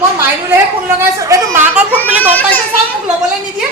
মই মাইনুলেহে ফোন লগাইছোঁ এইটো মাকৰ ফোন বুলি গম পাইছোঁ চাওক মোক ল'বলৈ নিদিয়ে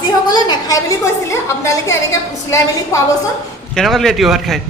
যিসকলে নাখায় বুলি কৈছিলে আপোনালোকে এনেকৈ ফুচুলাই মেলি খুৱাবচোন কেনেকুৱা লাগে তিয়হ ভাত খাই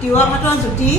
তিয়হ ভাতৰ জুতি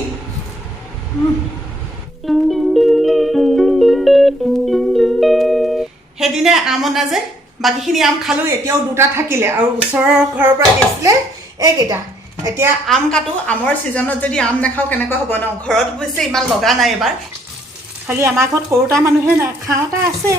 সেইদিনা আম অনা যে বাকীখিনি আম খালোঁ এতিয়াও দুটা থাকিলে আৰু ওচৰৰ ঘৰৰ পৰা দিছিলে এইকেইটা এতিয়া আম কাটো আমৰ ছিজনত যদি আম নাখাওঁ কেনেকুৱা হ'ব ন ঘৰত অৱশ্যে ইমান লগা নাই এবাৰ খালি আমাৰ ঘৰত সৰুটা মানুহে খাওঁতা আছে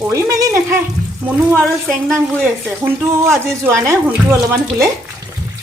কৰি মেলি নাখায় মুনু আৰু চেংদাং হৈ আছে সোণটো আজি যোৱা নাই সোণটো অলপমান শুলে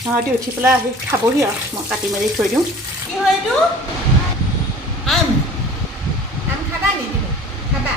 সিহঁতি উঠি পেলাই আহি খাবহি আৰু মই কাটি মেলি থৈ দিওঁ কি হয় এইটো আম আম খাবা নেকি খাবা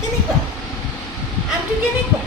কেনেকুৱা আমটো কেনেকুৱা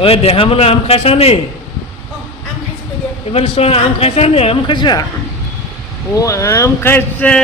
ঐ দেহা মানে আম খাইছা নি অঁ আম খাইছোঁ কৈ দিয়া এবাৰ চোৱা আম খাইছা নি আম খাইছা অ' আম খাইছে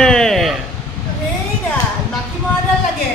সেইডাল মাখি মৰাডাল লাগে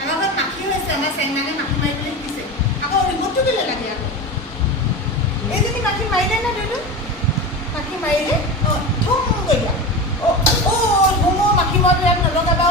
আমাৰ ঘৰত মাখি হৈছে আমাৰ চেংমানে মাখি মাৰিবলৈ শিকিছে আকৌ ৰিম'টটো কেলৈ লাগে আকৌ এইজনী মাখি মাৰিলে না দুইটো মাখি মাৰিলে অঁ থুম গৈ দিয়া অ' ধুম মাখি মৰাটো ইয়াত নলগাবা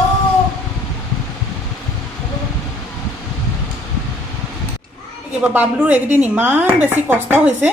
কিবা বাবলুৰ এইকেইদিন ইমান বেছি কষ্ট হৈছে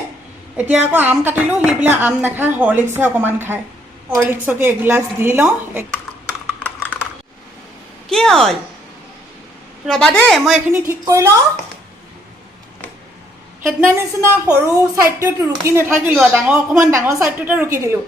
এতিয়া আকৌ আম কাটিলোঁ সি বোলে আম নাখায় হৰলিক্সহে অকণমান খায় হৰলিক্সকে এগিলাচ দি লওঁ কি হ'ল ৰ'বা দেই মই এইখিনি ঠিক কৰি লওঁ সেইদিনা নিচিনা সৰু ছাইডটোত ৰুকি নাথাকিলোঁ আৰু অকণমান ডাঙৰ ছাইডটোতে ৰুকি দিলোঁ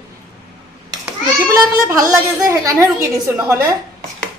ৰুকি পেলাই খালে ভাল লাগে যে সেইকাৰণেহে ৰুকি দিছোঁ নহ'লে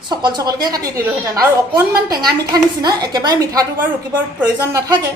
চকলকৈ কাটি দিলোঁহেঁতেন আৰু অকণমান টেঙা মিঠা নিচিনা একেবাৰে মিঠাটো বাৰু ৰুকিবৰ প্ৰয়োজন নাথাকে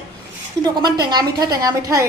কিন্তু অকণমান টেঙা মিঠা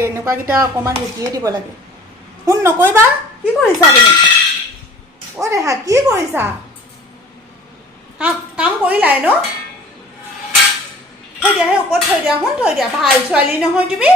এনেকুৱাকেইটা অকণমান ৰুকিয়ে দিব লাগে শুন নকৰিবা কি কৰিছা তুমি অ' দেহা কি কৰিছা কাম কৰিলাই ন থৈ দিয়া সেই ওপৰত থৈ দিয়া শুন থৈ দিয়া ভাল ছোৱালী নহয় তুমি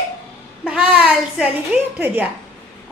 ভাল ছোৱালী সেই থৈ দিয়া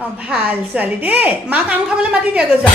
অঁ ভাল ছোৱালী দেই মাক আম খাবলৈ মাতি দিয়াগৈ যোৱা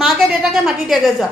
মাকে দেউতাকে মাতি দিয়াগৈ যোৱা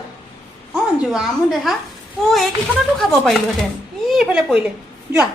অঁ যোৱা মোৰ দেহা অঁ এইকেইখনতো খাব পাৰিলোহেঁতেন ইফালে পৰিলে যোৱা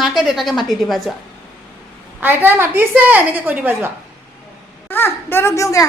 মাকে দেউতাকে মাতি দিবা যোৱা আইতাই মাতিছে এনেকৈ কৈ দিবা যোৱা আহা দেউতাক দিওঁগৈ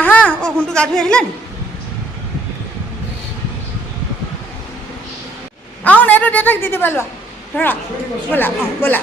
আহা অঁ সোণটো গা ধুই আহিলা নি অঁ এইটো দেউতাক দি দিবা লোৱা ধৰা ব'লা অঁ ব'লা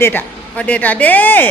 দেউতা অঁ দেউতা দেই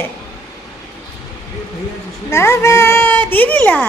বাবা দি দিলা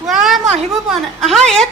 কোৱা মই আহিব পৰা নাই আহা ইয়াত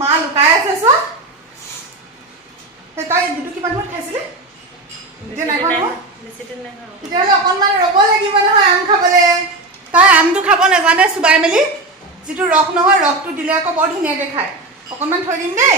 মা লুকাই আছে চোৱা তাই যিটো কিমান সময়ত খাইছিলে এতিয়া নাই খোৱা নহয় তেতিয়াহ'লে অকণমান ৰ'ব লাগিব নহয় আম খাবলৈ তাই আমটো খাব নাজানে চুবাই মেলি যিটো ৰস নহয় ৰসটো দিলে আকৌ বৰ ধুনীয়াকৈ খায় অকণমান থৈ দিম দেই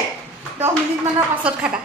10 মিনিটমানৰ পাছত খাবা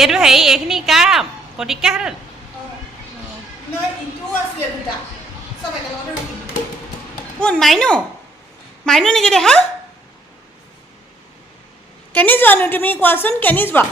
এইটো হেৰি এইখিনি কাৰ প্ৰতিজ্ঞা হাতত কোন মাইনু নেকি দেহা কেনি যোৱানো তুমি কোৱাচোন কেনি যোৱা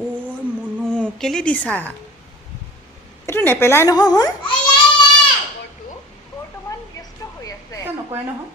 অ' মুনু কেলে দিছা এইটো নেপেলাই নহয় শুন নকৰে নহয়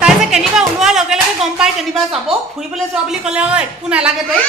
তাই যে কেনিবা ওলোৱাৰ লগে লগে গম পাই কেনিবা যাব ফুৰিবলৈ যোৱা বুলি ক'লে আৰু একো নালাগে তাই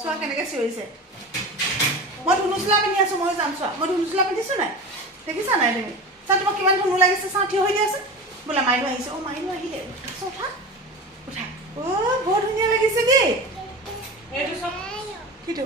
চোৱা কেনেকৈ চিঞৰিছে মই ধুনু চোলা পিন্ধি আছোঁ মই যাম চোৱা মই ধুনু চোলা পিন্ধিছোঁ নাই দেখিছা নাই তুমি চা তোমাক কিমান ধুনু লাগিছে চা থিয় হৈ দিয়াচোন বোলা মাইনু আহিছে অঁ মাইনু আহিলে উঠা উঠা অ' বৰ ধুনীয়া লাগিছে দেই কিটো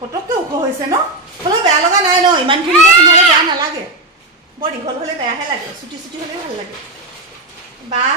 পটককৈ ওখ হৈছে ন হ'লেও বেয়া লগা নাই ন ইমানখিনিকে পিন্ধালে বেয়া নালাগে বৰ দীঘল হ'লে বেয়াহে লাগে চুটি হ'লে ভাল লাগে বাহ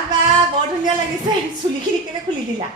বৰ ধুনীয়া লাগিছে চুলিখিনি কেলৈ খুলি দিলা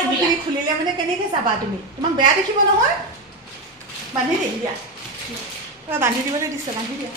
চুলিখিনি খুলিলে মানে কেনেকৈ চাবা তুমি তোমাক বেয়া দেখিব নহয় বান্ধি দিম দিয়া বান্ধি দিবলৈ দিছে বান্ধি দিয়া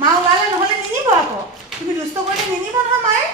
মা ওলালে নহ'লে নিনিব আকৌ তুমি দুষ্ট কৰিলে নিনিব নহয় মায়ে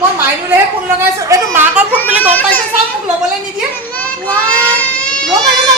মই মাইনুলেহে ফোন লগাইছোঁ। এইটো মাকৰ ফোন বুলি গম পাইছে, চাওক মোক ল'বলৈ নিদিয়ে।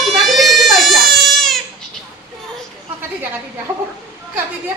কিবা কিবি কিছু পাইছা। কাটি দিয়া হ'ব, কাটি দিয়া।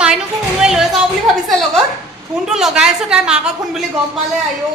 মাইনুকো মুনুৱে লৈ যাওঁ বুলি ভাবিছে লগত। ফোনটো লগাই আছোঁ, তাই মাকৰ ফোন বুলি গম পালে। আইঐ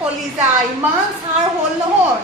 কলিজা, ইমান ছাৰ হ'ল নহয়।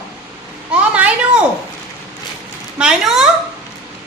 অঁ মাইনু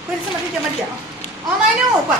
কৈছে, মাতি দিয়া। অঁ মাইনু কোৱা।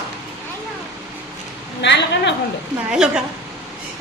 নাই লগা ন ফোনটো? নাই লগা,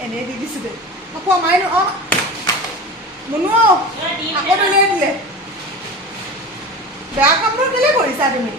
এনেই দি দিছোঁ দে। কোৱা মাইনু। অঁ মুনু আকৌ দলিয়াই দিলে। বেয়া কামবোৰ কেলৈ কৰিছা তুমি?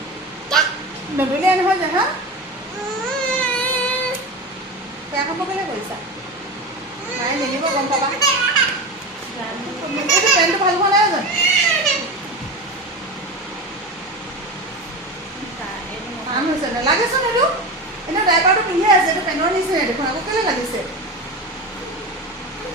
নদলিয়াই নহয় যে, হা বেয়া কামবোৰ কেলৈ কৰিছা? নাই নিদিব, গম পাবা। এইটো পেণ্টটো ভাল হোৱা নাই জানো? টান হৈছে, নালাগেচোন এইটো। এনেও ডাইপাৰটো পিন্ধিয়ে আছে, এইটো পেণ্টৰ নিচিনাই দেখোন, আকৌ কেলৈ লাগিছে?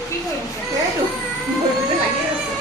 কি কৰিছে এইটো? লাগি আছে।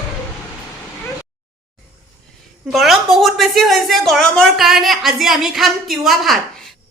গৰম বহুত বেছি হৈছে। গৰমৰ কাৰণে আজি আমি খাম তিৱা ভাত।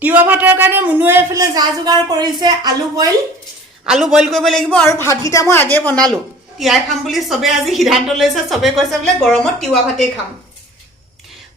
তিৱা ভাতৰ কাৰণে মুনুৱে এইফালে যা যোগাৰ কৰিছে। আলু বইল কৰিব লাগিব, আৰু ভাতকেইটা মই আগেয়ে বনালোঁ। তিয়াই খাম বুলি চবে আজি সিদ্ধান্ত লৈছে। চবে কৈছে বোলে গৰমত তিৱা ভাতেই খাম।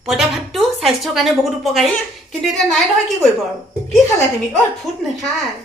পইতা ভাতটো স্বাস্থ্যৰ কাৰণে বহুত উপকাৰী, কিন্তু এতিয়া নাই নহয়, কি কৰিব আৰু। কি খালা তুমি? ফুট নাখায়,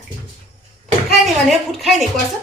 খাই নি মানুহে? ফুট খাই নি কোৱাচোন?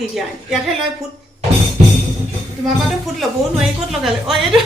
দি দিয়া, ইয়াতহে লয় ফুট। তোমাৰ পৰাতো ফুট ল'বও নোৱাৰি, ক'ত লগালে? এইটো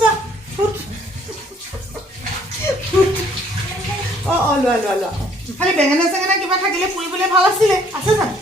চোৱা ফুট। লোৱা। খালি বেঙেনা চেঙেনা কিবা থাকিলে পুৰিবলৈ ভাল আছিলে, আছে জানো?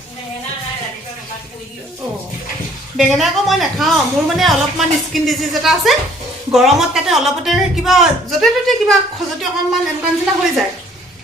বেঙেনা আকৌ মই নাখাওঁ। মোৰ মানে অলপমান স্কিন ডিজিজ এটা আছে। গৰমত তাতে অলপতে কিবা য'তে ত'তে কিবা খজুৱতি অকণমান এনেকুৱা নিচিনা হৈ যায়।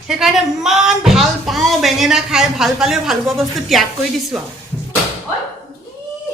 সেইকাৰণে ইমান ভাল পাওঁ বেঙেনা খাই। ভাল পালেও ভাল পোৱা বস্তু ত্যাগ কৰি দিছোঁ আৰু।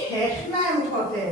শেষ নাই মুঠতে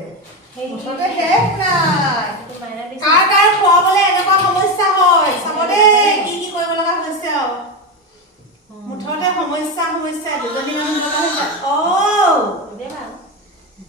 শেষ নাই। কাৰ খুৱাবলৈ এনেকুৱা সমস্যা হয়, চাব দেই কি কৰিব লগা হৈছে আৰু। মুঠতে সমস্যা দুজনী মানুহ লগা হৈছে।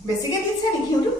বেছিকে দিছে নেকি সিহঁতো?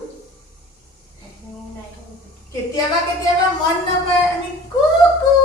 কেতিয়াবা মন নকৰে আমি কুকু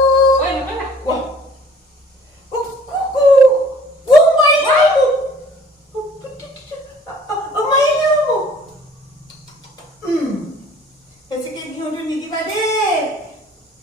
বেছিকে ঘিউটো নিদিবা দেই।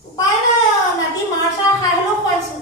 উপায় নাই, নাতি মাৰ চাৰ খাই হ'লেও খুৱাইছো।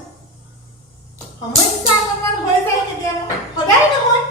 সমস্যা অকণমান হৈ যায় কেতিয়াবা, সদায় নহয়।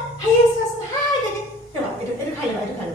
এইটো খাই ল'বা, এইফালে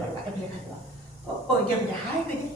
খাই ল'বা। এতিয়া হাই কৰি দে।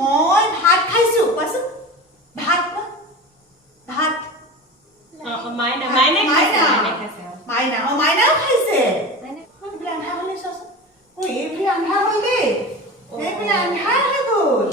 মই ভাত খাইছো, কোৱাচোন। ভাত মাইনাও খাইছে। এইফালে আন্ধাৰ হ'লে চোৱাচোন। এইফালে আন্ধাৰ হ'ল দেই। এইফালে আন্ধাৰ হৈ গ'ল।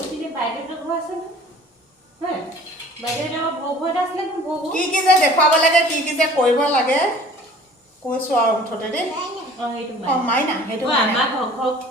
কি যে দেখুৱাব লাগে, কি যে কৰিব লাগে কৈছো আৰু মুঠতে দেই। মাইনা সেইটো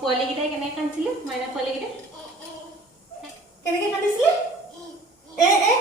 পোৱালীকেইটাই কেনেকে কান্দিছিলে? মাইনা পোৱালীকেইটাই কেনেকে কান্দিছিলে?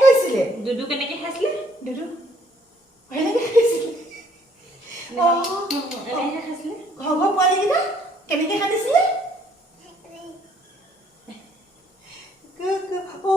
কৈছিলে দুদু কেনেকে খাইছিলে? দুদু এনেকে খাইছিলে। এনেকে খাইছিলে। ঘৰ পোৱালীকেইটা কেনেকে কান্দিছিলে?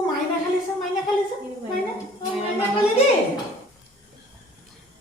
মাইনা খালিছে। মাইনা খালি দেই।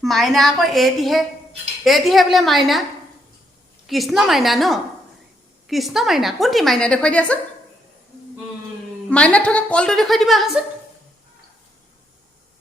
মাইনা আকৌ এটিহে বোলে মাইনা। কৃষ্ণ মাইনা ন? কৃষ্ণ মাইনা কোনটি মাইনা দেখুৱাই দিয়াচোন। মাইনাত থকা কলটো দেখুৱাই দিবা আহাচোন।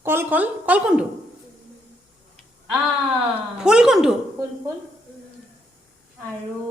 কল কোনটো? ফুল কোনটো? ফুল আৰু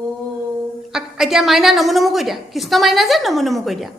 এতিয়া মাইনা নমু কৈ দিয়া। কৃষ্ণ মাইনা যে নমু কৈ দিয়া।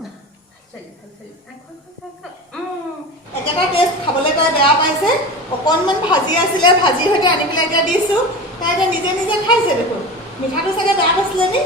একেটা টেষ্ট খাবলৈ তাই বেয়া পাইছে। অকণমান ভাজি আছিলে, ভাজিৰ সৈতে আনি পেলাই এতিয়া দিছোঁ। তাই এতিয়া নিজে খাইছে দেখোন। মিঠাটো চাগে বেয়া পাইছিলে নি?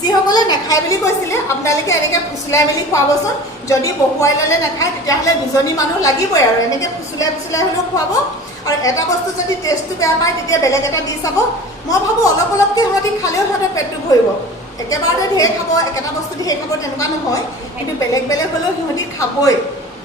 যিসকলে নাখায় বুলি কৈছিলে আপোনালোকে এনেকৈ ফুচুলাই মেলি খুৱাবচোন। যদি বহুৱাই ল'লে নাখায় তেতিয়াহ'লে দুজনী মানুহ লাগিবই আৰু এনেকৈ ফুচুলাই হ'লেও খুৱাব। আৰু এটা বস্তু যদি টেষ্টটো বেয়া পায় তেতিয়া বেলেগ এটা দি চাব। মই ভাবোঁ অলপকৈ সিহঁতি খালেও সিহঁতৰ পেটটো ভৰিব। একেবাৰতে ঢেৰ খাব, একেটা বস্তু ঢেৰ খাব তেনেকুৱা নহয়, কিন্তু বেলেগ হ'লেও সিহঁতি খাবই।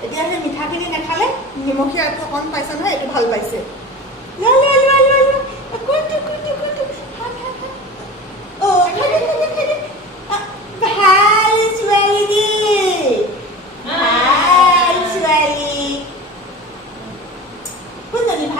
এতিয়া সেই মিঠাখিনি নাখালে নিমখীয়া অকণ পাইছে নহয়, এইটো ভাল পাইছে।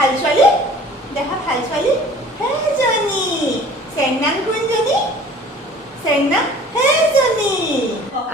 ভাল ছোৱালী দেখা ভাল ছোৱালী সেইজনী চেংনাং কোনজনী চেংনাং সেইজনী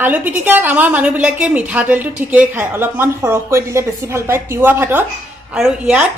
আলু পিটিকাত আমাৰ মানুহবিলাকে মিঠাতেলটো ঠিকেই খায় অলপমান সৰহকৈ দিলে বেছি ভাল পায় তিৱা ভাতত আৰু ইয়াত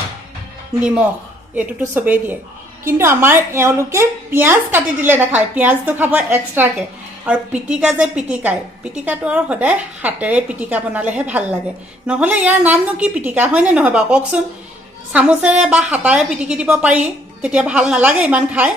নিমখ এইটোতো চবেই দিয়ে কিন্তু আমাৰ এওঁলোকে পিঁয়াজ কাটি দিলে নাখায় পিঁয়াজটো খাব এক্সট্ৰাকৈ আৰু পিটিকা যে পিটিকাটো আৰু সদায় হাতেৰে পিটিকা বনালেহে ভাল লাগে নহ'লে ইয়াৰ নামনো কি পিটিকা হয়নে নহয় বাৰু কওকচোন চামুচেৰে বা হাতাৰে পিটিকি দিব পাৰি তেতিয়া ভাল নালাগে ইমান খাই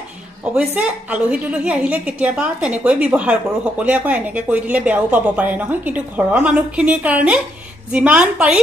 অৱশ্যে আলহী তুলহী আহিলে কেতিয়াবা তেনেকৈ ব্যৱহাৰ কৰোঁ সকলোৱে আকৌ এনেকৈ কৰি দিলে বেয়াও পাব পাৰে নহয় কিন্তু ঘৰৰ মানুহখিনিৰ কাৰণে যিমান পাৰি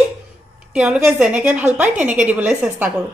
তেওঁলোকে যেনেকৈ ভাল পায় তেনেকৈ দিবলৈ চেষ্টা কৰোঁ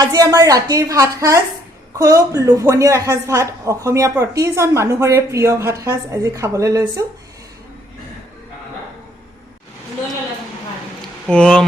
আজি আমাৰ ৰাতিৰ ভাত সাজ খুব লোভনীয় এসাঁজ ভাত অসমীয়া প্ৰতিজন মানুহৰে প্ৰিয় ভাত সাজ আজি খাবলৈ লৈছোঁ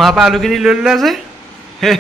মাৰ পৰা আলুখিনি লৈ ল'লা যে হে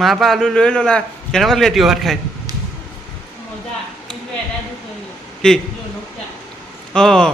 মাৰ পৰা আলু লৈ ল'লা কেনেকুৱা লাগিলে তিয়হ ভাত খাই কি অঁ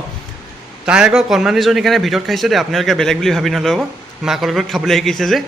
তাই আকৌ কণমানিজনীৰ কাৰণে ভিতৰত খাইছে দেই আপোনালোকে বেলেগ বুলি ভাবি নল'ব মাকৰ লগত খাবলৈ শিকিছে যে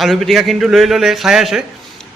আলু পিটিকাখিনিতো লৈ ল'লে খাই আছে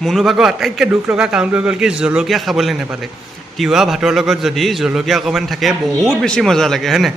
মুনুভাগৰ আটাইতকৈ দুখ লগা কাৰণটো হৈ গ'ল কি জলকীয়া খাবলৈ নাপালে তিৱা ভাতৰ লগত যদি জলকীয়া অকণমান থাকে বহুত বেছি মজা লাগে হয়নে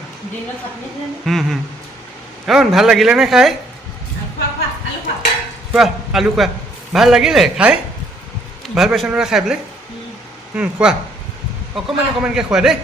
ভাল লাগিলেনে খাই খোৱা আলু খোৱা ভাল লাগিলে খাই ভাল পাইছে নহয় খাই পেলাই খোৱা অকণমানকৈ খোৱা দেই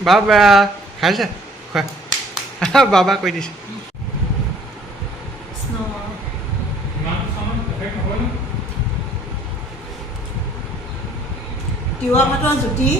বাবা খাইছা খোৱা বাবা কৈ দিছে তিৱা ভাতৰ জুতি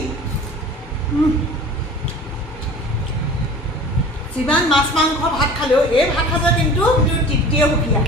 যিমান মাছ মাংস ভাত খালেও এই ভাত সাজৰ কিন্তু তৃপ্তিয়ে সুকীয়া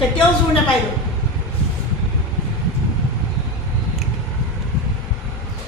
কেতিয়াও জোৰ নাপায়গৈ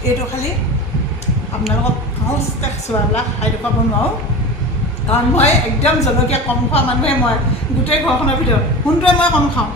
এইটো খালি আপোনালোকক সহজতে চোৱাবিলাক খাই দেখুৱাব নোৱাৰোঁ কাৰণ মই একদম জলকীয়া কম খোৱা মানুহে মই গোটেই ঘৰখনৰ ভিতৰত সোণটোৱে মই কম খাওঁ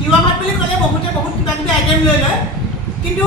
তিৱা ভাত বুলি ক'লে বহুতে বহুত কিবা কিবি আইটেম লৈ লয় কিন্তু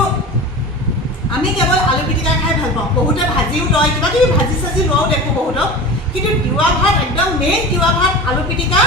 আমি কেৱল আলু পিটিকা খাই ভাল পাওঁ বহুতে ভাজিও লয় কিবা কিবি ভাজি চাজি লোৱাও দেখোঁ বহুতক কিন্তু তিৱা ভাত একদম মেইন তিৱা ভাত আলু পিটিকা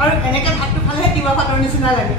আৰু এনেকৈ ভাতটো খালেহে তিৱা ভাতৰ নিচিনা লাগে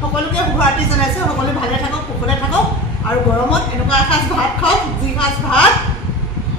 সকলোকে শুভৰাত্ৰি জনাইছোঁ সকলো ভালে থাকক কুশলে থাকক আৰু গৰমত এনেকুৱা এসাঁজ ভাত খাওক যি সাঁজ ভাত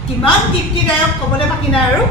কিমান তৃপ্তিদায়ক ক'বলৈ বাকী নাই আৰু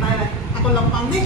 বাই বাই আকৌ লগ পাম দেই